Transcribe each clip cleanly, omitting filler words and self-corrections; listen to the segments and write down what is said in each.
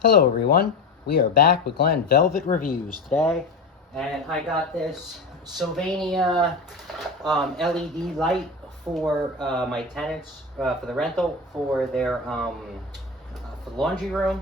Hello everyone, we are back with Glenn Velvet Reviews today, and I got this Sylvania LED light for my tenants for the rental for their for the laundry room.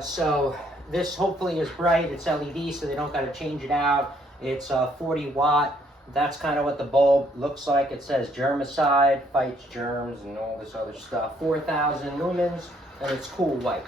So this hopefully is bright. It's LED, so they don't got to change it out. It's 40 watt. That's kind of what the bulb looks like. It says germicide, fights germs, and all this other stuff. 4,000 lumens, and it's cool white.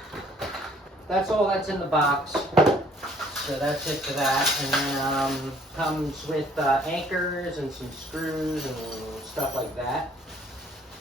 That's all that's in the box. So that's it for that. And then comes with anchors and some screws and stuff like that.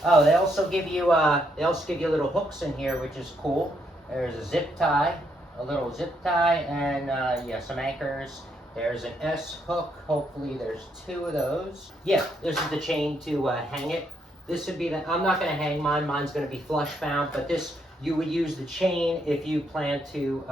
Oh, they also give you little hooks in here, which is cool. There's a zip tie, a little zip tie, and yeah, some anchors. There's an S hook. Hopefully there's 2 of those. Yeah, this is the chain to hang it. This would be the, I'm not gonna hang mine. Mine's gonna be flush bound, but this, you would use the chain if you plan to,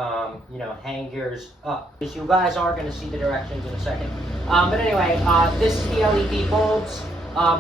hang yours up. Because you guys are gonna see the directions in a second. But anyway, this is the LED bulbs.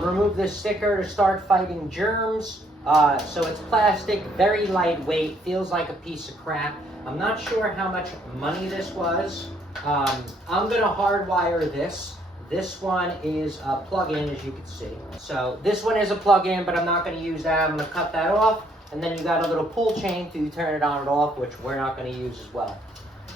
Remove this sticker to start fighting germs. So it's plastic, very lightweight, feels like a piece of crap. I'm not sure how much money this was. I'm gonna hardwire this. This one is a plug-in, as you can see. So this one is a plug-in, but I'm not gonna use that. I'm gonna cut that off. And then you got a little pull chain to turn it on and off, which we're not gonna use as well.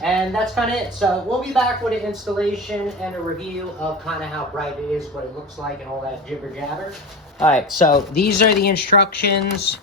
And that's kind of it. So we'll be back with an installation and a review of kind of how bright it is, what it looks like, and all that jibber jabber. All right, so these are the instructions.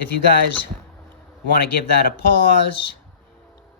If you guys want to give that a pause,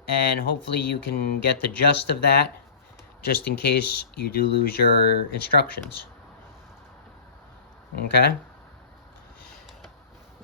and hopefully you can get the gist of that, just in case you do lose your instructions. Okay?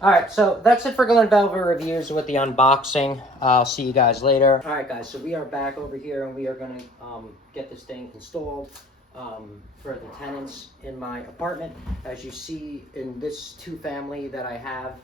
Alright, so that's it for Glen Velvet Reviews with the unboxing. I'll see you guys later. Alright guys, so we are back over here and we are going to get this thing installed for the tenants in my apartment. As you see in this 2-family that I have,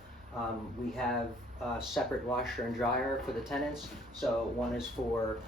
we have a separate washer and dryer for the tenants. So one is for,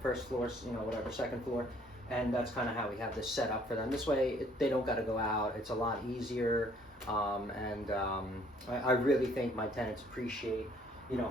first floor, whatever, second floor. And that's kind of how we have this set up for them. This way, they don't got to go out. It's a lot easier. I really think my tenants appreciate,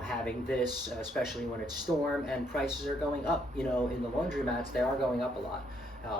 having this, especially when it's storm and prices are going up. In the laundromats, they are going up a lot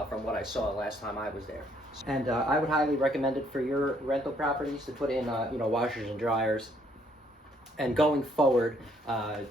from what I saw last time I was there. And I would highly recommend it for your rental properties to put in, washers and dryers. And going forward,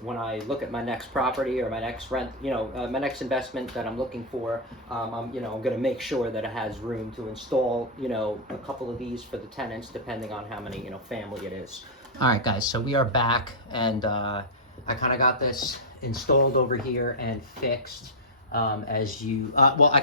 when I look at my next property or my next rent, my next investment that I'm looking for, I'm going to make sure that it has room to install, a couple of these for the tenants, depending on how many, family it is. All right, guys, so we are back, and I kind of got this installed over here and fixed. I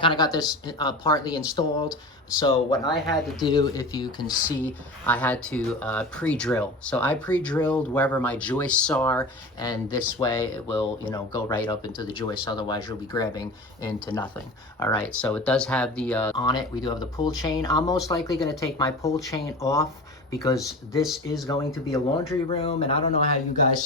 kind of got this partly installed. So what I had to do, if you can see, I had to pre-drill. So I pre-drilled wherever my joists are, and this way it will, go right up into the joist. Otherwise, you'll be grabbing into nothing. All right, so it does have the, on it, we do have the pull chain. I'm most likely going to take my pull chain off because this is going to be a laundry room, and I don't know how you guys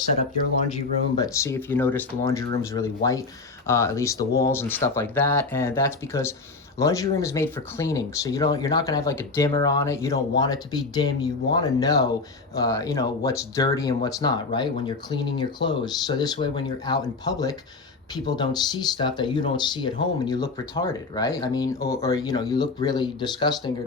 set up your laundry room, but see if you notice the laundry room is really white, at least the walls and stuff like that, and that's because laundry room is made for cleaning, so you're not gonna have like a dimmer on it. You don't want it to be dim. You want to know, what's dirty and what's not, right? When you're cleaning your clothes. So this way, when you're out in public, people don't see stuff that you don't see at home, and you look retarded, right? I mean, or you look really disgusting or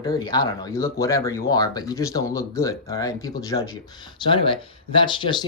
dirty. I don't know. You look whatever you are, but you just don't look good, all right? And people judge you. So anyway, that's just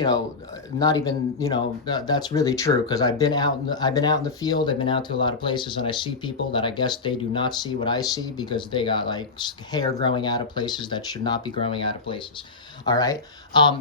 not even that's really true, because I've been out in the field. I've been out to a lot of places, and I see people that I guess they do not see what I see because they got like hair growing out of places that should not be growing out of places. All right.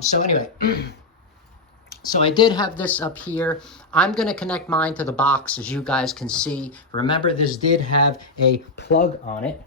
So anyway. So I did have this up here. I'm going to connect mine to the box, as you guys can see. Remember, this did have a plug on it.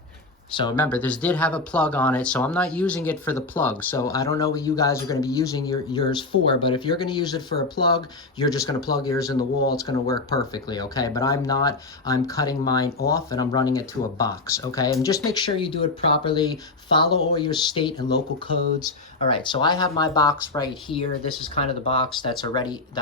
So remember, this did have a plug on it, so I'm not using it for the plug. So I don't know what you guys are going to be using yours for, but if you're going to use it for a plug, you're just going to plug yours in the wall. It's going to work perfectly, okay? But I'm not. I'm cutting mine off, and I'm running it to a box, okay? And just make sure you do it properly. Follow all your state and local codes. All right, so I have my box right here. This is kind of the box that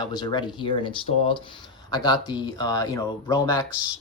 was already here and installed. I got the, Romex,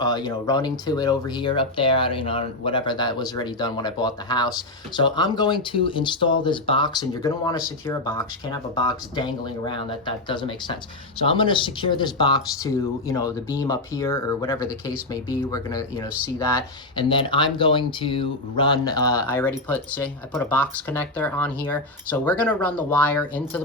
running to it over here, up there, I don't, whatever, that was already done when I bought the house. So I'm going to install this box, and you're going to want to secure a box. You can't have a box dangling around. That doesn't make sense. So I'm going to secure this box to, the beam up here, or whatever the case may be. We're going to, see that. And then I'm going to run, I already put a box connector on here. So we're going to run the wire into the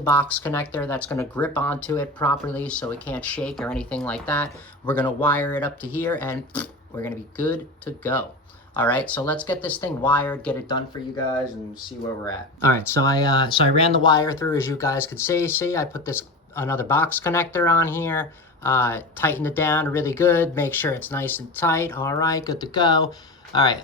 box connector. That's going to grip onto it properly so it can't shake or anything like that. We're going to wire it up to here, and we're going to be good to go. All right, so let's get this thing wired, get it done for you guys, and see where we're at. All right, so I ran the wire through, as you guys could see. See, I put another box connector on here, tighten it down really good, make sure it's nice and tight. All right, good to go. All right,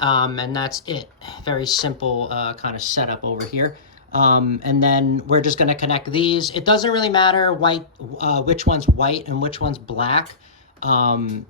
and that's it. Very simple kind of setup over here. And then we're just going to connect these. It doesn't really matter which one's white and which one's black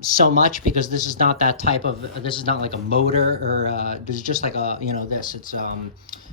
so much, because this is not that type of, this is not like a motor, or this is just like a, it's an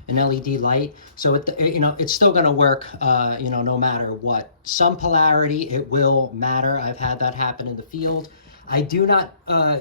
LED light. So it's still going to work, no matter what. Some polarity, it will matter. I've had that happen in the field. I do not,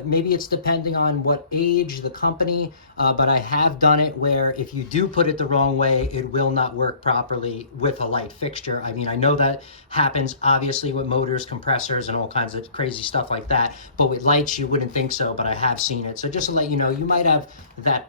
maybe it's depending on what age, the company, but I have done it where if you do put it the wrong way, it will not work properly with a light fixture. I mean, I know that happens obviously with motors, compressors, and all kinds of crazy stuff like that, but with lights, you wouldn't think so, but I have seen it. So just to let you know, you might have that,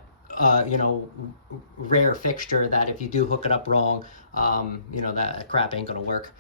rare fixture that if you do hook it up wrong, that crap ain't gonna work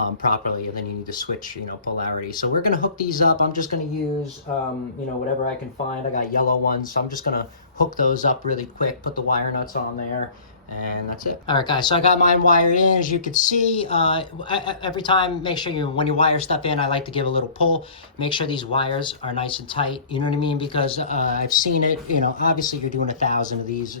properly, and then you need to switch, polarity. So we're gonna hook these up. I'm just gonna use, whatever I can find. I got yellow ones, so I'm just gonna hook those up really quick, put the wire nuts on there, and that's it. All right, guys, so I got mine wired in. As you can see, every time, make sure when you wire stuff in, I like to give a little pull. Make sure these wires are nice and tight, you know what I mean? Because I've seen it, obviously you're doing 1,000 of these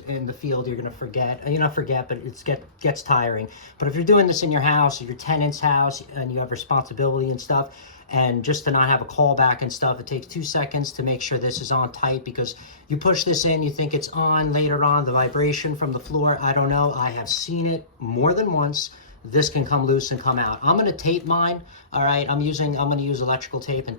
in the field, you're gonna forget. You're not forget, but it gets tiring. But if you're doing this in your house, or your tenant's house, and you have responsibility and stuff, and just to not have a callback and stuff, it takes 2 seconds to make sure this is on tight, because you push this in, you think it's on, later on, the vibration from the floor, I don't know. I have seen it more than once. This can come loose and come out. I'm gonna tape mine, all right? I'm gonna use electrical tape and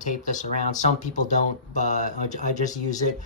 tape this around. Some people don't, but I just use it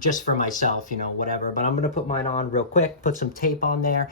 just for myself, whatever. But I'm gonna put mine on real quick, put some tape on there.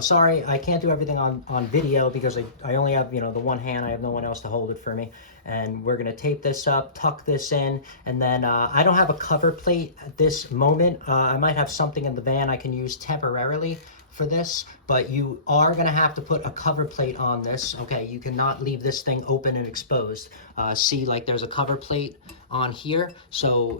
Sorry, I can't do everything on video because I only have, the one hand. I have no one else to hold it for me. And we're gonna tape this up, tuck this in, and then I don't have a cover plate at this moment. I might have something in the van I can use temporarily for this, but you are gonna have to put a cover plate on this. Okay, you cannot leave this thing open and exposed. See, like there's a cover plate on here, so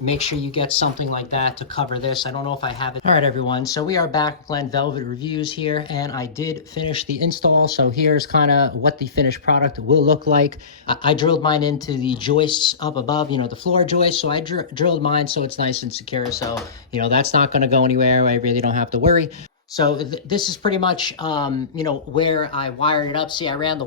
make sure you get something like that to cover this. I don't know if I have it. All right, everyone, so we are back with Glen Velvet Reviews here, and I did finish the install. So here's kind of what the finished product will look like. I drilled mine into the joists up above, the floor joists. So I drilled mine so it's nice and secure. So, that's not gonna go anywhere. I really don't have to worry. So this is pretty much, where I wired it up. See, I ran the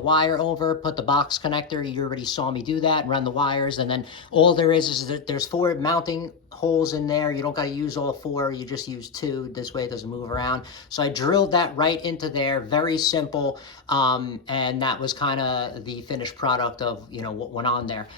wire over, put the box connector. You already saw me do that, run the wires. And then all there is that there's 4 mounting holes in there. You don't got to use all 4. You just use 2. This way it doesn't move around. So I drilled that right into there. Very simple. And that was kind of the finished product of, what went on there.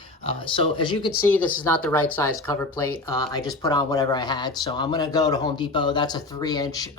So as you can see, this is not the right size cover plate. I just put on whatever I had. So I'm going to go to Home Depot. That's a 3-inch,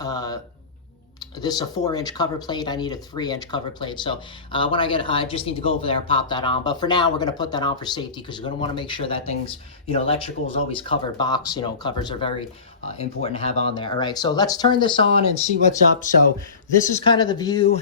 this is a 4-inch cover plate. I need a 3-inch cover plate. So when I just need to go over there and pop that on. But for now, we're going to put that on for safety, because you're going to want to make sure that things, electrical is always covered. Box, covers are very important to have on there. All right, so let's turn this on and see what's up. So this is kind of the view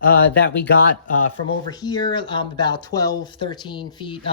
that we got from over here, about 12, 14 feet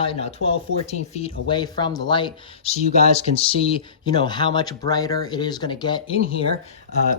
away from the light. So you guys can see, how much brighter it is going to get in here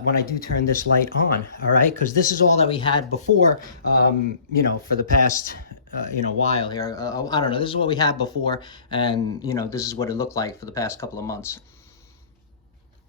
when I do turn this light on. All right, because this is all that we had before, for the past while here. I don't know, this is what we had before, and this is what it looked like for the past couple of months.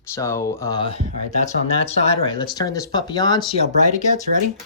So all right, that's on that side. All right, let's turn this puppy on, see how bright it gets. Ready?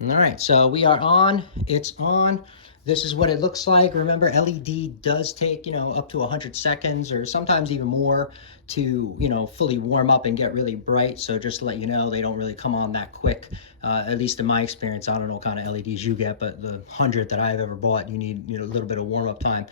All right, so we are on. It's on. This is what it looks like. Remember, LED does take, up to 100 seconds or sometimes even more to, fully warm up and get really bright. So just to let you know, they don't really come on that quick. At least in my experience, I don't know what kind of LEDs you get, but the 100 that I've ever bought, you need, a little bit of warm up time.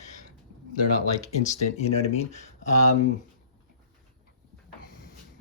They're not like instant, you know what I mean?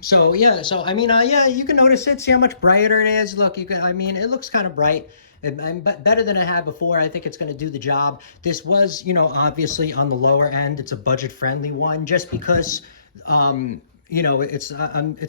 So yeah, yeah, you can notice it. See how much brighter it is. Look, it looks kind of bright. And better than it had before. I think it's going to do the job. This was, obviously on the lower end. It's a budget-friendly one, just because, it's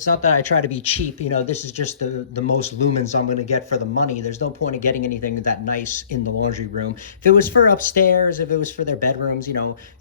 not that I try to be cheap. This is just the most lumens I'm going to get for the money. There's no point in getting anything that nice in the laundry room. If it was for upstairs, if it was for their bedrooms,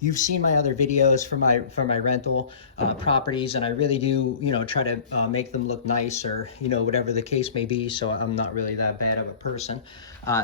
you've seen my other videos for my rental properties, and I really do, try to make them look nice, or whatever the case may be. So I'm not really that bad of a person.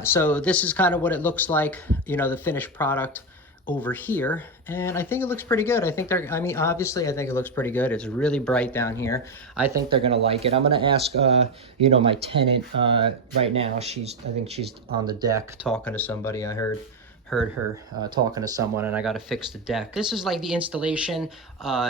So this is kind of what it looks like, the finished product over here, and I think it looks pretty good. Obviously I think it looks pretty good. It's really bright down here. I think they're gonna like it. I'm gonna ask my tenant right now. I think she's on the deck talking to somebody. I heard her talking to someone, and I got to fix the deck. This is like the installation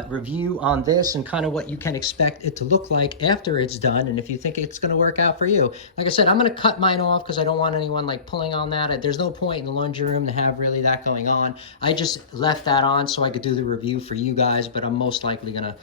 review on this, and kind of what you can expect it to look like after it's done, and if you think it's going to work out for you. Like I said, I'm going to cut mine off because I don't want anyone like pulling on that. There's no point in the laundry room to have really that going on. I just left that on so I could do the review for you guys, but I'm most likely going to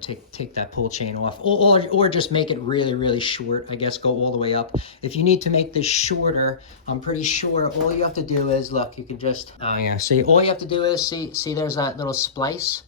take that pull chain off, or just make it really, really short. I guess go all the way up. If you need to make this shorter, I'm pretty sure all you have to do is, look, you can just, see, all you have to do is, see there's that little splice.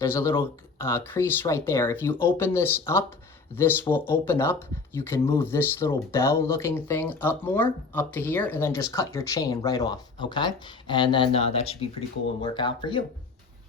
There's a little crease right there. If you open this up, this will open up. You can move this little bell looking thing up more, up to here, and then just cut your chain right off, okay? And then that should be pretty cool and work out for you.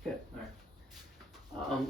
Good, all right.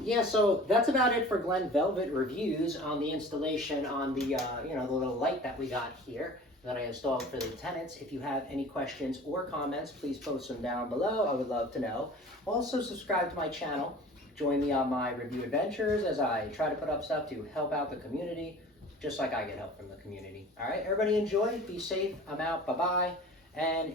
Yeah, so that's about it for Glen Velvet reviews on the installation on the, the little light that we got here that I installed for the tenants. If you have any questions or comments, please post them down below. I would love to know. Also, subscribe to my channel. Join me on my review adventures as I try to put up stuff to help out the community, just like I get help from the community. All right, everybody enjoy. Be safe. I'm out. Bye-bye. And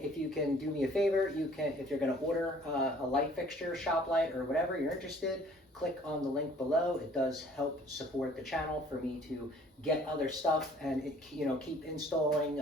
if you can do me a favor, if you're going to order a light fixture, Shoplight, or whatever you're interested, click on the link below. It does help support the channel for me to get other stuff and keep installing,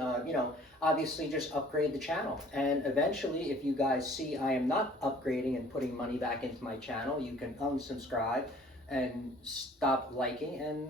obviously just upgrade the channel. And eventually, if you guys see I am not upgrading and putting money back into my channel, you can unsubscribe and stop liking, and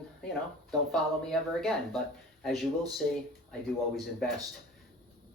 don't follow me ever again. But as you will see, I do always invest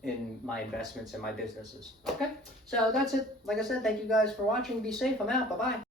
in my investments and my businesses. Okay, so that's it. Like I said, thank you guys for watching. Be safe. I'm out. Bye-bye.